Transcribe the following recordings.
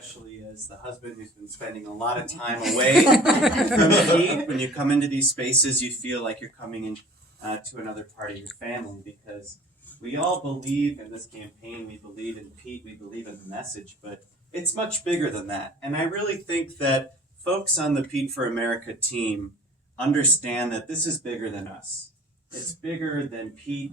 especially as the husband who's been spending a lot of time away from Pete. When you come into these spaces, you feel like you're coming in to another part of your family, because we all believe in this campaign. We believe in Pete. We believe in the message, but it's much bigger than that. And I really think that folks on the Pete for America team understand that this is bigger than us. It's bigger than Pete.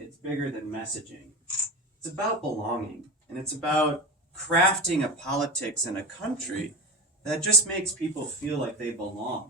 It's bigger than messaging. It's about belonging, and it's about crafting a politics in a country that just makes people feel like they belong.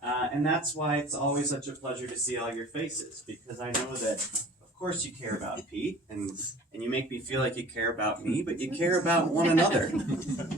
And that's why it's always such a pleasure to see all your faces, because I know that, of course, you care about Pete, and you make me feel like you care about me, but you care about one another.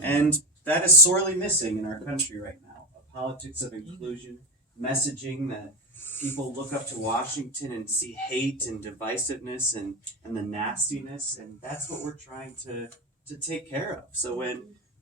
And that is sorely missing in our country right now. A politics of inclusion, messaging that people look up to Washington and see hate and divisiveness and the nastiness, and that's what we're trying to take care of. So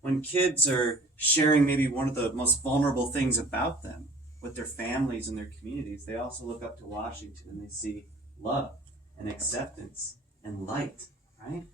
when kids are sharing maybe one of the most vulnerable things about them with their families and their communities, they also look up to Washington and they see love and acceptance and light, right?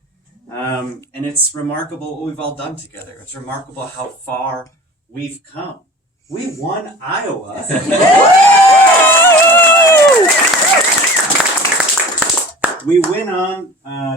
And it's remarkable what we've all done together. It's remarkable how far we've come. We won Iowa. We went on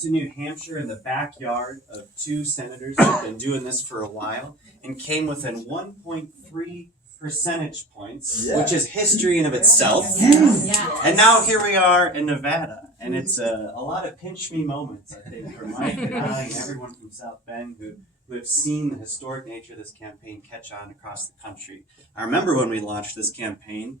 to New Hampshire in the backyard of two senators who've been doing this for a while and came within 1.3 percentage points, which is history in of itself. And now here we are in Nevada, and it's a lot of pinch me moments, I think, for Mike and I and everyone from South Bend who have seen the historic nature of this campaign catch on across the country. I remember when we launched this campaign,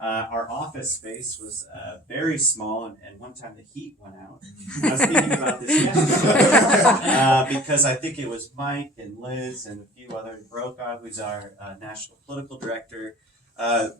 our office space was very small, and one time the heat went out. I was thinking about this yesterday because I think it was Mike and Liz and a few others, Brokaw, who's our national political director.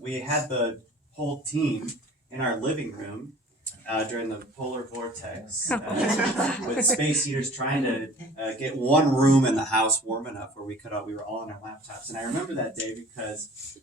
We had the whole team in our living room during the polar vortex with space heaters, trying to get one room in the house warm enough where we were all on our laptops. And I remember that day because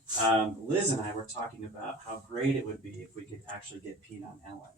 Liz and I were talking about how great it would be if we could actually get Pete on Ellen.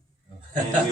And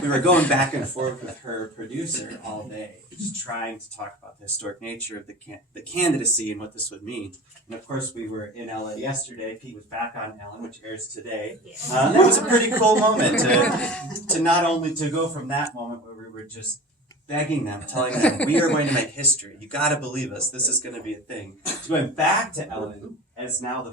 we were going back and forth with her producer all day, just trying to talk about the historic nature of the candidacy and what this would mean. And of course, we were in LA yesterday. Pete was back on Ellen, which airs today. That was a pretty cool moment to not only to go from that moment where we were just begging them, telling them, we are going to make history. You got to believe us. This is going to be a thing. So we went back to Ellen as now the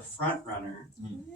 front runner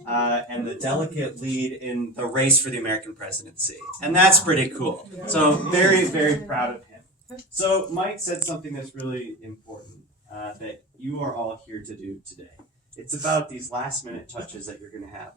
and the delegate lead in the race for the American presidency. And that's pretty cool. So very, very proud of him. So Mike said something that's really important that you are all here to do today. It's about these last minute touches that you're going to have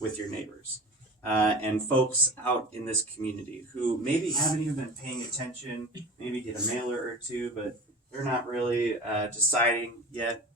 with your neighbors. And folks out in this community who maybe haven't even been paying attention, maybe get a mailer or two, but they're not really deciding yet.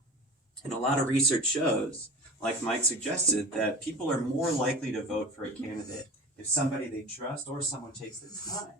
And a lot of research shows, like Mike suggested, that people are more likely to vote for a candidate if somebody they trust or someone takes the time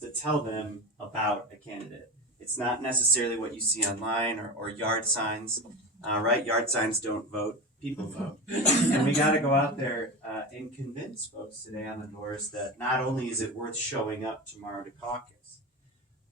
to tell them about a candidate. It's not necessarily what you see online or yard signs, right? Yard signs don't vote. People vote. And we got to go out there and convince folks today on the doors that not only is it worth showing up tomorrow to caucus,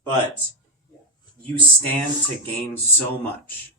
but you stand to gain so much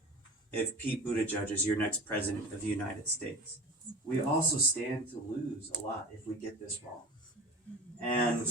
if Pete Buttigieg is your next president of the United States. We also stand to lose a lot if we get this wrong. And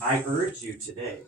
I urge you today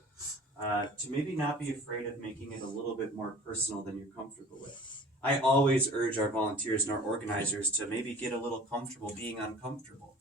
to maybe not be afraid of making it a little bit more personal than you're comfortable with. I always urge our volunteers and our organizers to maybe get a little comfortable being uncomfortable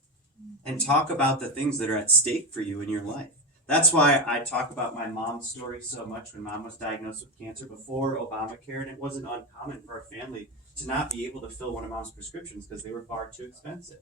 and talk about the things that are at stake for you in your life. That's why I talk about my mom's story so much. When mom was diagnosed with cancer before Obamacare, and it wasn't uncommon for our family to not be able to fill one of mom's prescriptions because they were far too expensive.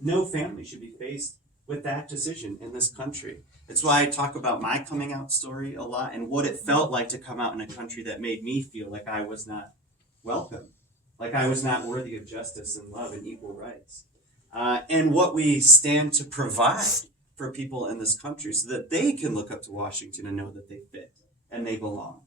No family should be faced with that decision in this country. It's why I talk about my coming out story a lot and what it felt like to come out in a country that made me feel like I was not welcome, like I was not worthy of justice and love and equal rights. And what we stand to provide for people in this country so that they can look up to Washington and know that they fit and they belong.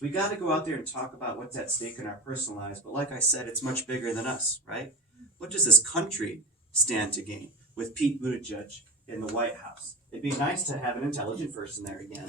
We got to go out there and talk about what's at stake in our personal lives, but like I said, it's much bigger than us, right? What does this country stand to gain with Pete Buttigieg in the White House. It'd be nice to have an intelligent person there again.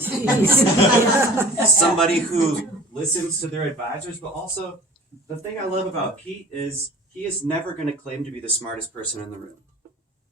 Somebody who listens to their advisors, but also the thing I love about Pete is he is never going to claim to be the smartest person in the room.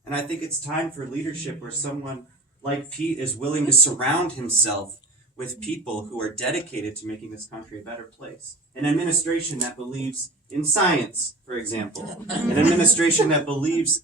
And I think it's time for leadership where someone like Pete is willing to surround himself with people who are dedicated to making this country a better place. An administration that believes in science, for example. An administration that believes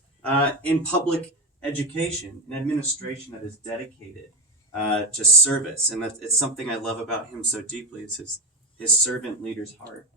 in public education. An administration that is dedicated to service. And it's something I love about him so deeply. It's his servant leader's heart.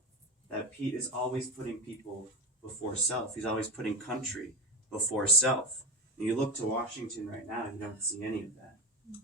That Pete is always putting people before self. He's always putting country before self. And you look to Washington right now, and you don't see any of that.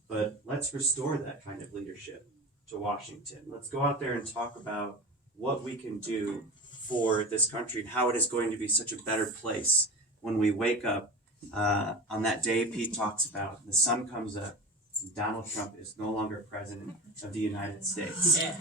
But let's restore that kind of leadership to Washington. Let's go out there and talk about what we can do for this country and how it is going to be such a better place when we wake up on that day Pete talks about. The sun comes up, and Donald Trump is no longer president of the United States. Yeah.